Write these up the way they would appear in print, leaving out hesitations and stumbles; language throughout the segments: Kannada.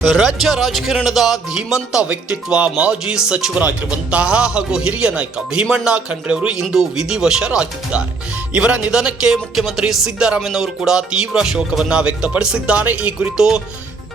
ರಾಜ್ಯ ರಾಜಕಾರಣದ ಧೀಮಂತ ವ್ಯಕ್ತಿತ್ವ ಮಾಜಿ ಸಚಿವರಾಗಿರುವಂತಹ ಹಾಗೂ ಹಿರಿಯ ನಾಯಕ ಭೀಮಣ್ಣ ಖಂಡ್ರೆ ಅವರು ಇಂದು ವಿಧಿವಶರಾಗಿದ್ದಾರೆ. ಇವರ ನಿಧನಕ್ಕೆ ಮುಖ್ಯಮಂತ್ರಿ ಸಿದ್ದರಾಮಯ್ಯನವರು ಕೂಡ ತೀವ್ರ ಶೋಕವನ್ನ ವ್ಯಕ್ತಪಡಿಸಿದ್ದಾರೆ. ಈ ಕುರಿತು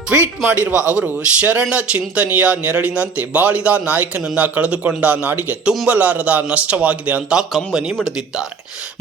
ಟ್ವೀಟ್ ಮಾಡಿರುವ ಅವರು, ಶರಣ ಚಿಂತನೆಯ ನೆರಳಿನಂತೆ ಬಾಳಿದ ನಾಯಕನನ್ನ ಕಳೆದುಕೊಂಡ ನಾಡಿಗೆ ತುಂಬಲಾರದ ನಷ್ಟವಾಗಿದೆ ಅಂತ ಕಂಬನಿ ಮಿಡಿದಿದ್ದಾರೆ.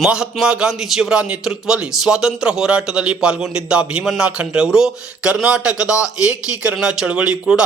ಮಹಾತ್ಮ ಗಾಂಧೀಜಿಯವರ ನೇತೃತ್ವದಲ್ಲಿ ಸ್ವಾತಂತ್ರ್ಯ ಹೋರಾಟದಲ್ಲಿ ಪಾಲ್ಗೊಂಡಿದ್ದ ಭೀಮಣ್ಣ ಖಂಡ್ರೆ ಅವರು ಕರ್ನಾಟಕದ ಏಕೀಕರಣ ಚಳವಳಿ ಕೂಡ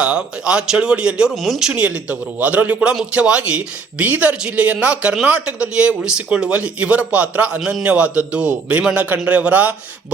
ಆ ಚಳವಳಿಯಲ್ಲಿ ಅವರು ಮುಂಚೂಣಿಯಲ್ಲಿದ್ದವರು. ಅದರಲ್ಲೂ ಕೂಡ ಮುಖ್ಯವಾಗಿ ಬೀದರ್ ಜಿಲ್ಲೆಯನ್ನ ಕರ್ನಾಟಕದಲ್ಲಿಯೇ ಉಳಿಸಿಕೊಳ್ಳುವಲ್ಲಿ ಇವರ ಪಾತ್ರ ಅನನ್ಯವಾದದ್ದು. ಭೀಮಣ್ಣ ಖಂಡ್ರೆ ಅವರ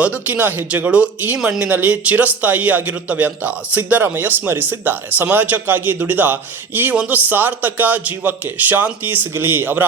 ಬದುಕಿನ ಹೆಜ್ಜೆಗಳು ಈ ಮಣ್ಣಿನಲ್ಲಿ ಚಿರಸ್ಥಾಯಿ ಆಗಿರುತ್ತವೆ ಅಂತ ಸಿದ್ದರಾಮಯ್ಯ ಸ್ಮರಿಸಿದ್ದಾರೆ. ಸಮಾಜಕ್ಕಾಗಿ ದುಡಿದ ಈ ಒಂದು ಸಾರ್ಥಕ ಜೀವಕ್ಕೆ ಶಾಂತಿ ಸಿಗಲಿ, ಅವರ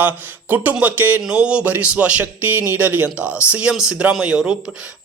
ಕುಟುಂಬಕ್ಕೆ ನೋವು ಭರಿಸುವ ಶಕ್ತಿ ನೀಡಲಿ ಅಂತ ಸಿಎಂ ಸಿದ್ದರಾಮಯ್ಯ ಅವರು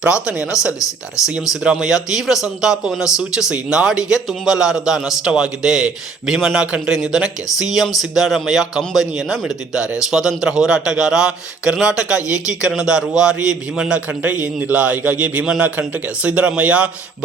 ಪ್ರಾರ್ಥನೆಯನ್ನು ಸಲ್ಲಿಸಿದ್ದಾರೆ. ಸಿಎಂ ಸಿದ್ದರಾಮಯ್ಯ ತೀವ್ರ ಸಂತಾಪವನ್ನು ಸೂಚಿಸಿ ನಾಡಿಗೆ ತುಂಬಲಾರದ ನಷ್ಟವಾಗಿದೆ. ಭೀಮಣ್ಣ ಖಂಡ್ರೆ ನಿಧನಕ್ಕೆ ಸಿಎಂ ಸಿದ್ದರಾಮಯ್ಯ ಕಂಬನಿಯನ್ನ ಮಿಡಿದಿದ್ದಾರೆ. ಸ್ವಾತಂತ್ರ್ಯ ಹೋರಾಟಗಾರ, ಕರ್ನಾಟಕ ಏಕೀಕರಣದ ರೂವಾರಿ ಭೀಮಣ್ಣ ಖಂಡ್ರೆ ಏನಿಲ್ಲ. ಹೀಗಾಗಿ ಭೀಮಣ್ಣ ಖಂಡ್ರೆಗೆ ಸಿದ್ದರಾಮಯ್ಯ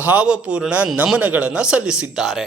ಭಾವಪೂರ್ಣ ನಮನಗಳನ್ನು ಸಲ್ಲಿಸಿದ್ದಾರೆ.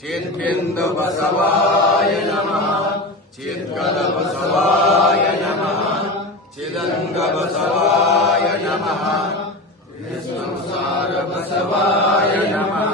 ಚಿತ್ಪಿಂದು ಬಸವಾಯ ನಮಃ, ಚಿತ್ಕಲ ಬಸವಾಯ ನಮಃ, ಚಿದಂಗ ಬಸವಾಯ ನಮಃ, ಸಂಸಾರ ಬಸವಾಯ ನಮಃ,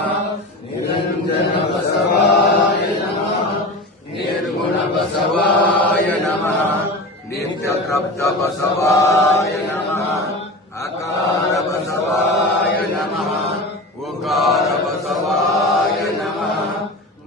ನಿರಂಜನ ಬಸವಾಯ ನಮಃ, ನಿರ್ಗುಣ ಬಸವಾಯ ನಮಃ, ನಿತ್ಯ ತೃಪ್ತ ಬಸವಾಯ ನಮಃ, ಅಕಾರ ಬಸವಾಯ ನಮಃ, ಉಕಾರ ಬಸವಾಯ ನಮಃ,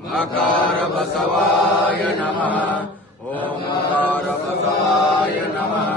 ಮಕಾರ ಬಸವಾಯ ನಮಃ, ಓಂಕಾರ ಬಸವಾಯ ನಮಃ,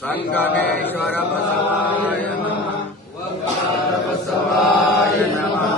ಸಂಗಮೇಶ್ವರ ಬಸವಾಯ ನಮಃ, ವಕಾರ ಬಸವಾಯ ನಮಃ,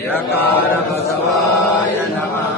ಯಕಾರ ಬಸವಾಯ ನಮಃ,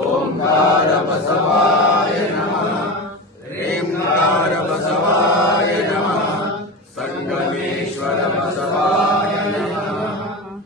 ಓಂಕಾರ ಬಸವಾಯ ನಮಃ, ರೇಂಕಾರ ಬಸವಾಯ ನಮಃ, ಸಂಗಮೇಶ್ವರ ಬಸವಾಯ ನಮಃ,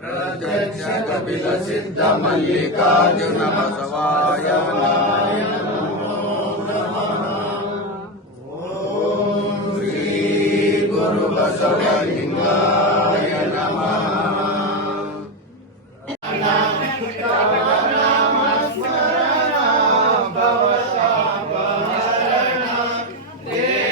ಪ್ರತ್ಯಕ್ಷ ಕಪಿಲ ಸಿದ್ಧ ಮಲ್ಲಿಕಾರ್ಜುನ ಬಸವಾಯ ನಮಃ. ಓಂ ಶ್ರೀ ಗುರು ಬಸವಲಿಂಗಾಯ ನಮಃ.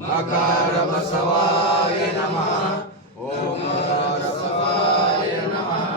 ಮಕಾರ ಬಸವಾಯ ನಮಃ, ಓಂಕಾರ ಬಸವಾಯ ನಮಃ,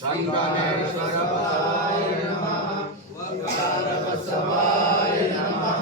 ಸಂಗಮೇಶ್ವರ ಬಸವಾಯ ನಮಃ, ವಕಾರ ಬಸವಾಯ ನಮಃ,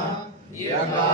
ಯಕಾರ